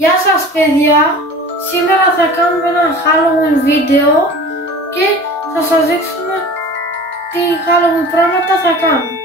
Γεια σας παιδιά, σήμερα θα κάνουμε ένα Halloween βίντεο και θα σας δείξουμε τι Halloween πράγματα θα κάνουμε.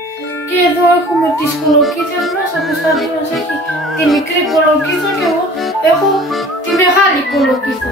Και εδώ έχουμε τις κολοκύθες μας, ο Κωνσταντίνος έχει τη μικρή κολοκύθα και εγώ έχω τη μεγάλη κολοκύθα.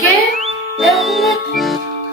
Και έχουμε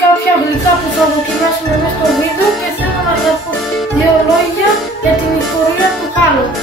κάποια γλυκά που θα δοκιμάσουμε μέσα στο βίντεο και θέλω να σας πω δύο λόγια για την ιστορία του Halloween.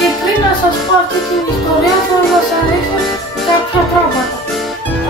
Και πριν να σας πω αυτή την ιστορία θέλω να σας δείξω κάποια πράγματα.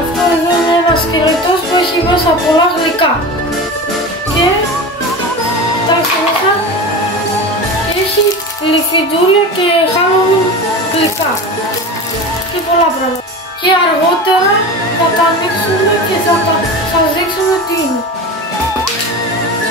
Αυτό εδώ είναι ένας σκελετός που έχει μέσα πολλά γλυκά. Και κοιτάξτε μέσα, έχει λιφιντούλια και Halloween γλυκά. Και πολλά πράγματα. Και αργότερα θα τα ανοίξουμε και θα σας δείξουμε τι είναι.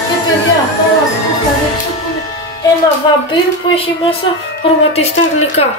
Και παιδιά, τώρα θα δείξουμε ένα βαμπύρ που έχει μέσα χρωματιστά γλυκά.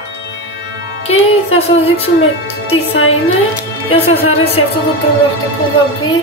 Και θα σας δείξουμε τι θα είναι. Και αν σας αρέσει αυτό το τρομακτικό βαμπύρ,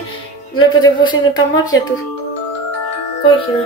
βλέπετε πως είναι τα μάτια του, κόκκινα.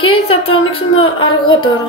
Και θα το ανοίξουμε αργότερα.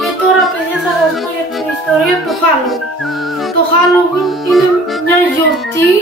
Και τώρα παιδιά θα σας πω για την ιστορία του Halloween. Το Halloween είναι μια γιορτή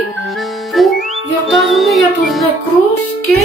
που γιορτάζουμε για τους νεκρούς και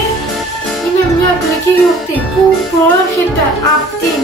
είναι μια αγγλική γιορτή που προέρχεται από την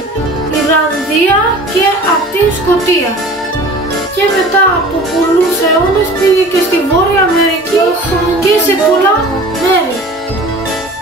Ιρλανδία και από την Σκωτία. Και μετά από πολλούς αιώνες πήγε και στη Βόρεια Αμερική και σε πολλά μέρη.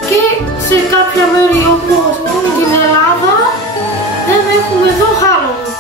Και σε κάποια μέρη όπως την Ελλάδα δεν έχουμε εδώ Halloween,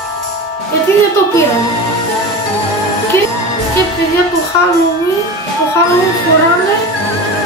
γιατί δεν το πήραμε. Και παιδιά το Halloween φοράνε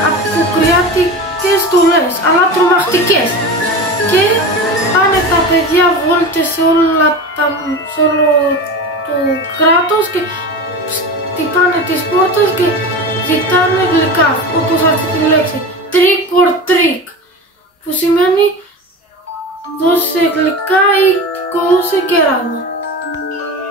αποκριάτικες στολές, αλλά τρομακτικές. Και πάνε τα παιδιά βόλτες σε όλο το κράτος και χτυπάνε τις πόρτες και ζητάνε γλυκά, όπως αυτή τη λέξη, trick or trick, που σημαίνει δώσε γλυκά ή δώσε κεράσμα.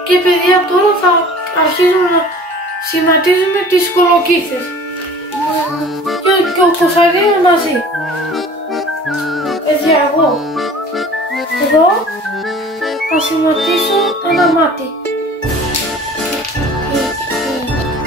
Και παιδιά τώρα θα αρχίσουμε να σχηματίζουμε τις κολοκύθες και ο Κωνσταντίνος μαζί. Παιδιά, εγώ εδώ θα σχηματίσω ένα μάτι.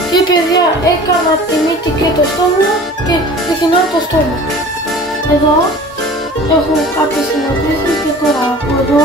Και παιδιά έκανα τη μύτη και το στόμα και ξεκινάω το στόμα. Εδώ έχω κάποιες σχηματίσεις και τώρα από εδώ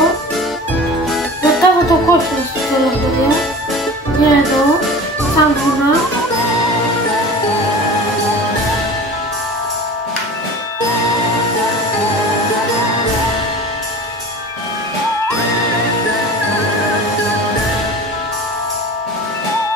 μετά από το κόκκινο στο τέλος παιδιά. Και εδώ θα βουνά.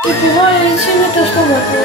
Και εδώ έτσι είναι το στόμα του.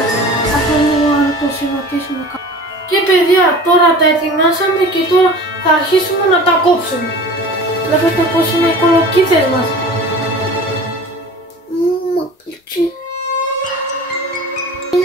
Αυτό λίγο να το σχηματίσουμε. Και παιδιά τώρα τα ετοιμάσαμε και τώρα θα αρχίσουμε να τα κόψουμε. Βλέπετε πως είναι οι κολοκύθες μας.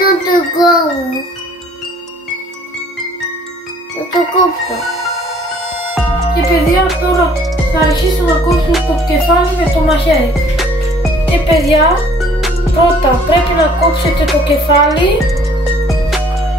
Να το κάνω. Θα το κόψω. Και παιδιά τώρα θα αρχίσουμε να κόψουμε το κεφάλι με το μαχαίρι. Και παιδιά πρώτα πρέπει να κόψετε το κεφάλι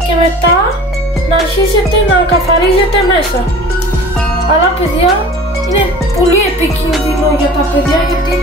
και μετά να αρχίσετε να καθαρίζετε μέσα. Αλλά παιδιά είναι πολύ επικίνδυνο για τα παιδιά, γιατί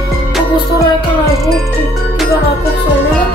όπως τώρα έκανα εγώ που πήγα να κόψω εμένα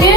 και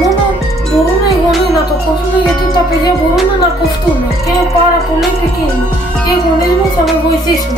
μόνο μπορούν οι γονείς να το κόψουν, γιατί τα παιδιά μπορούν να κοφτούν και είναι πάρα πολύ επικίνδυνο και οι γονείς μου θα με βοηθήσουν.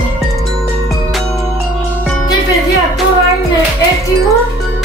Και παιδιά τώρα είναι έτοιμο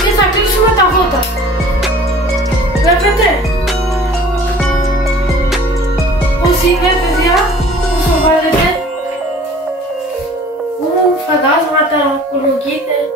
και θα κλείσουμε τα φώτα. Βλέπετε πως είναι παιδιά, όσο βάλετε φαντάσματα, κολοκύθες.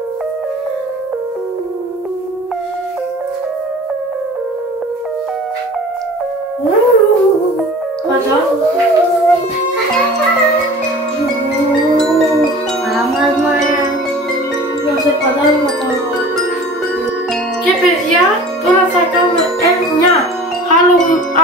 Και παιδιά τώρα θα κάνουμε μια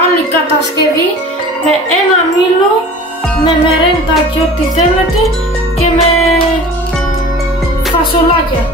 άλλη κατασκευή με ένα μήλο, με μερέντα και ό,τι θέλετε και με φασολάκια.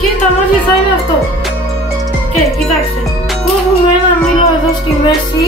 Και τα μάτια θα είναι αυτό. Και κοιτάξτε, έχουμε ένα μήλο εδώ στη μέση,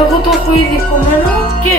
εγώ το έχω ήδη κομμένο, και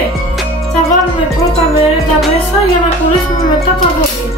θα βάλουμε πρώτα μερέντα μέσα για να κολλήσουμε μετά τα δόντια.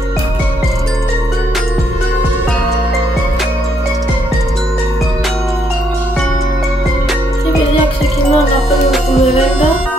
Και παιδιά ξεκινάω να παίρνω τη μερέντα.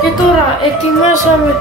Και τώρα ετοιμάσαμε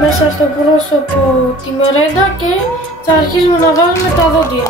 μέσα στο πρόσωπο τη μερέντα και θα αρχίσουμε να βάζουμε τα δόντια.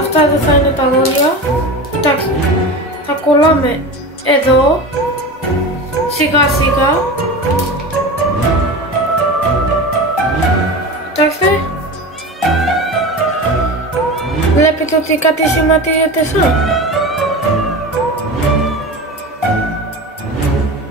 Αυτά εδώ θα είναι τα δόντια. Κοιτάξτε, θα κολλάμε εδώ σιγά σιγά. Κοιτάξτε. Βλέπετε ότι κάτι σχηματίζεται σαν.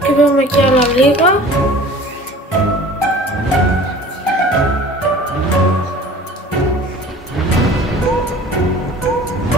Και πάμε και άλλα λίγα.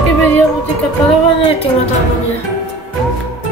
Και παιδιά, από ό,τι κατάλαβα είναι έτοιμα τα δόντια.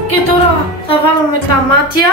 Και τώρα θα βάλουμε τα μάτια.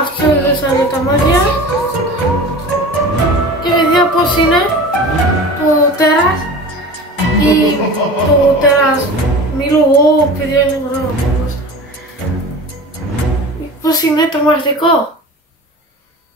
Αυτό εδώ θα είναι τα μάτια. Και παιδιά, πώς είναι το τέρας ή το τέρας. Μιλώ, παιδιά, είναι ωραίο. Πώς είναι τρομακτικό.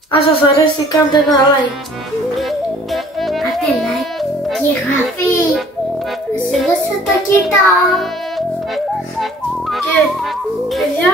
Αν σας αρέσει κάντε ένα like. Κάντε like και εγγραφή. Σε δώσω το κοιτάω. Και παιδιά,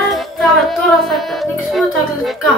τώρα θα ανοίξουμε τα γλυκά.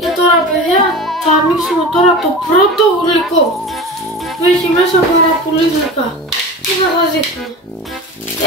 Και τώρα παιδιά θα ανοίξουμε τώρα το πρώτο γλυκό που έχει μέσα πάρα πολύ γλυκά. Τι θα σας δείξουμε.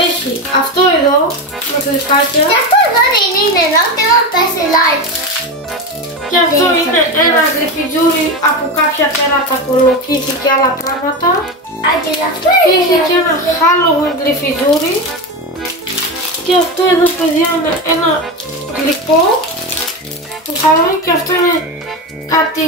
Έχει αυτό εδώ με γλυκάκια. Και αυτό εδώ δεν είναι εδώ και εδώ πέσει like. Και αυτό είναι ένα γλυφιτζούρι από κάποια τέρατα, κολοκύθι και άλλα πράγματα. Και έχει και ένα Halloween γλυφιτζούρι. Και αυτό εδώ παιδιά είναι ένα γλυκό που Halloween και αυτό είναι κάτι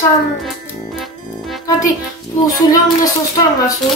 σαν κάτι που σου λιώνουν στο στόμα σου.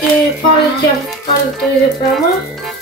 Και πάλι το ίδιο πράγμα.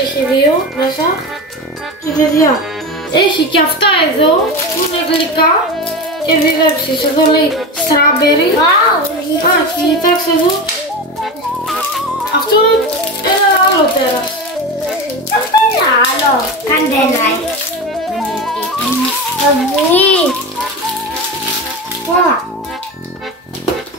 Έχει δύο μέσα. Και παιδιά, έχει και αυτά εδώ που είναι γλυκά και διδέψεις. Εδώ λέει strawberry. Α, κοιτάξτε εδώ. Αυτό είναι ένα άλλο τέρας. Αυτό είναι άλλο. Κάντε like.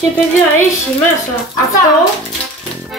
Και παιδιά έχει μέσα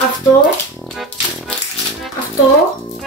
αυτό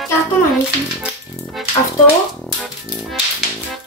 Και αυτό μου αρέσει. αυτό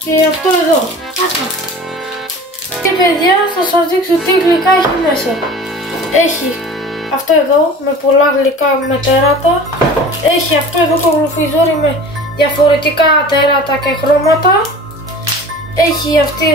και αυτό εδώ. Και παιδιά θα σας δείξω τι γλυκά έχει μέσα. Έχει αυτό εδώ με πολλά γλυκά με τέρατα. Έχει αυτό εδώ το γλυφιτζούρι με διαφορετικά τέρατα και χρώματα. Έχει αυτή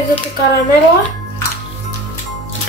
εδώ την καραμέλα.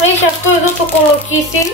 Έχει αυτό εδώ το κολοκύθι.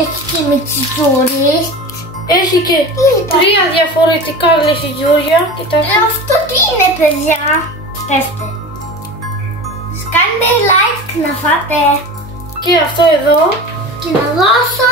Έχει και με τσιτζούρις. Έχει και τρία διαφορετικά γλυφιτζούρια. Κοιτάξτε. Αυτό τι είναι παιδιά. Πέστε. Κάντε like να φάτε. Και αυτό εδώ. Και να δώσω.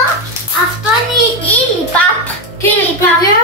Αυτό είναι η λιπαπ. Και παιδιά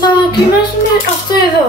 θα δοκιμάσουμε αυτό εδώ.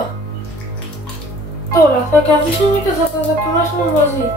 Τώρα θα καθίσουμε και θα τα δοκιμάσουμε μαζί.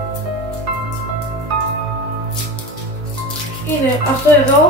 Είναι αυτό εδώ.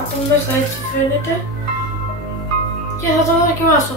Από μέσα έτσι φαίνεται. Και θα το δοκιμάσω.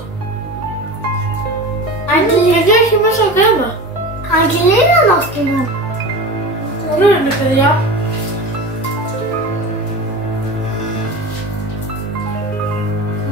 Παιδιά έχει μέσα κρέμα. Αγγελίνα νόστιμο. Ωραίο είναι παιδιά.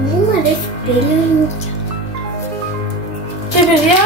Μου αρέσει πολύ. Και παιδιά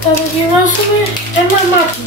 θα δοκιμάσουμε ένα μάτι.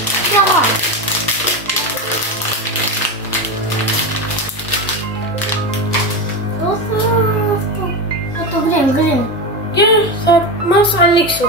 Θα το γκρεμ. Και θα μας ανοίξω.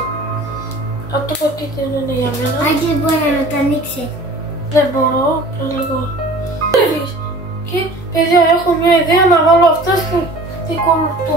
Αυτό το ποτήρι δεν είναι για μένα. Άγγελ μπορεί να το ανοίξει. Δεν μπορώ, λίγο. Και παιδιά έχω μια ιδέα να βάλω αυτά στο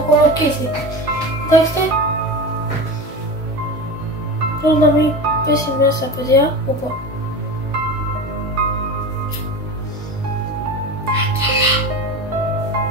κολοκύθι. Κοιτάξτε. Πρέπει να μην πέσει μέσα παιδιά. Οπα.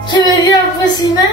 Και παιδιά πώς είναι.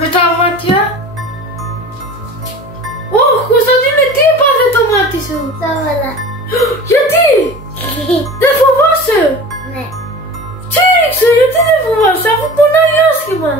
με τα μάτια. Κωνσταντίνε, τι έπαθε το μάτι σου? Σάβαλα. Γιατί? Δεν φοβάσαι? Ναι. Τι έριξε, γιατί δεν φοβάσαι, αφού πονάει άσχημα?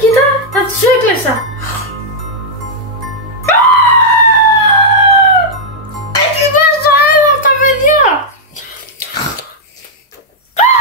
Κοίτα, θα τη σου έκλεψα. Έτσι μέσα αίμα από τα παιδιά.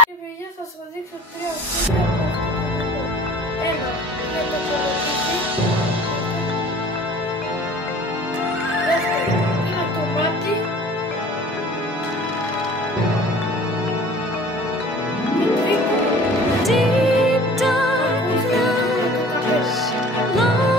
Και παιδιά, θα σας δείξω 3 φίλια. Ένα για το κολοκύθι. Δεύτερο είναι το μάτι. Και τρίτο, Deep darkness, long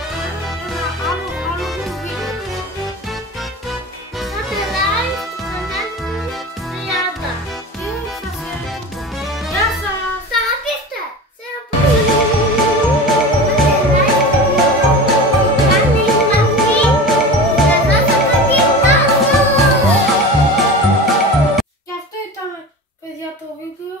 το βίντεο.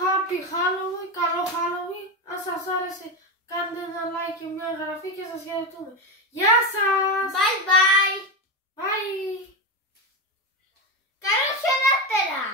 Happy Halloween, καλό Halloween. Αν σας άρεσε κάντε ένα like και μια εγγραφή και σας χαιρετούμε. Γεια σας! Bye bye! Bye! Καλό χαιρέτερα!